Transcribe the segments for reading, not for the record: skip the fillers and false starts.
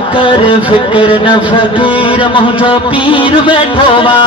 कर फिक्र न फकीर मुझो पीर बैठोवा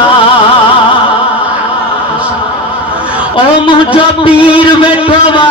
ओ मुझो पीर बैठोवा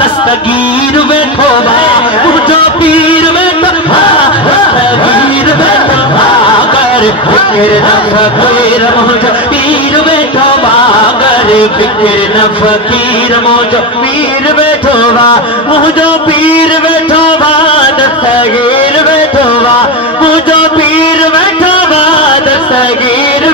दस्तगीर बैठोवा मुझो पीर बैठोवा दस्तगीर बैठोवा कर फिक्र न फकीर मुझो पीर बैठोवा कर फिक्र न फकीर मुझो पीर बैठोवा मुझो पीर बैठोवा दस्तगीर बैठोवा मुझो पीर बैठोवा दस्तगीर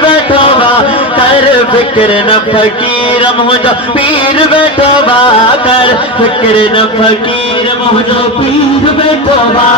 बैठोवा कर फिक्र न फकीर मुझो पीर बैठोवा कर फिक्र न फकीर मुझो पीर बैठोवा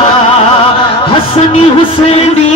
हसनी हुसैनी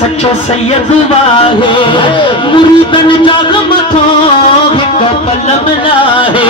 सच्चो सैयद वाहे मुरीदन जग मथो हिक पलम लाहे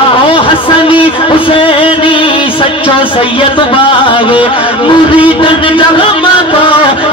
ओ हसनी हुसैनी सच्चो सैयद वाहे मुरीदन जग मथो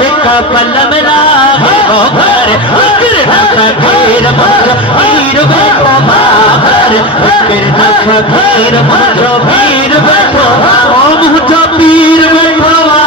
हिक पलम लाहे ओ घर फिक्र न फकीर मुझो पीर बैठोवा कर फिक्र न फकीर मुझो पीर बैठोवा ओ मुझो पीर बैठोवा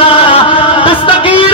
दस्तगीर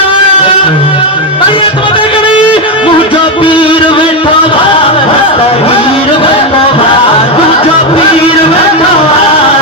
मुझो पीर बैठोवा दस्तगीर बैठोवा मुझो पीर बैठोवा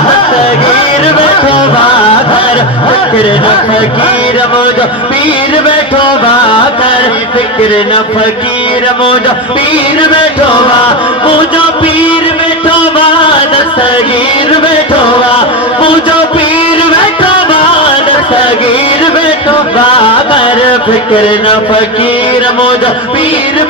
दस्तगीर बैठोवा कर फिक्र न फकीर मुझो पीर बैठोवा कर फिक्र न फकीर मुझो पीर बैठोवा मुझो पीर बैठोवा दस्तगीर बैठोवा मुझो पीर बैठोवा दस्तगीर बैठोवा कर फिक्र न फकीर मुझो पीर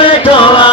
बैठोवा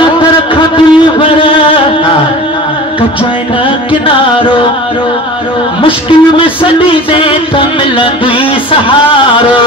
नतर खदी पर कचाइना किनारो मुश्किल में सदी दे तो मिलंदी सहारो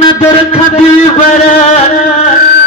नदर खदी पर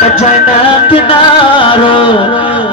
कचाइना किनारो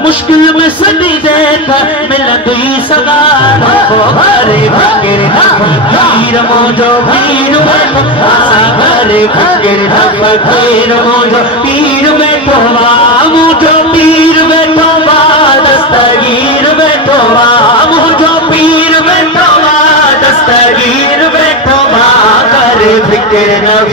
मुश्किल में सदी दे तो मिलंदी सहारो हरे फकीर न फकीर मुझो पीर बैठोवा हरे फकीर न फकीर मुझो पीर बैठोवा मुझो पीर बैठोवा दस्तगीर बैठोवा मुझो पीर बैठोवा दस्तगीर बैठोवा कर फिक्र न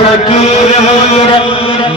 फकीर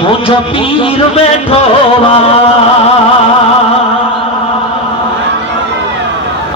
मुझो पीर बैठोवा।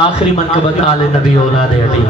आखिरी मनकबत आले नबी औलाद अली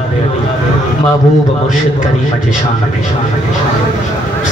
महबूब मुर्शिद करीम की शान में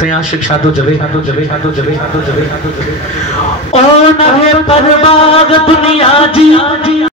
से आशिक शादो जवे ओ नहे परवाग दुनिया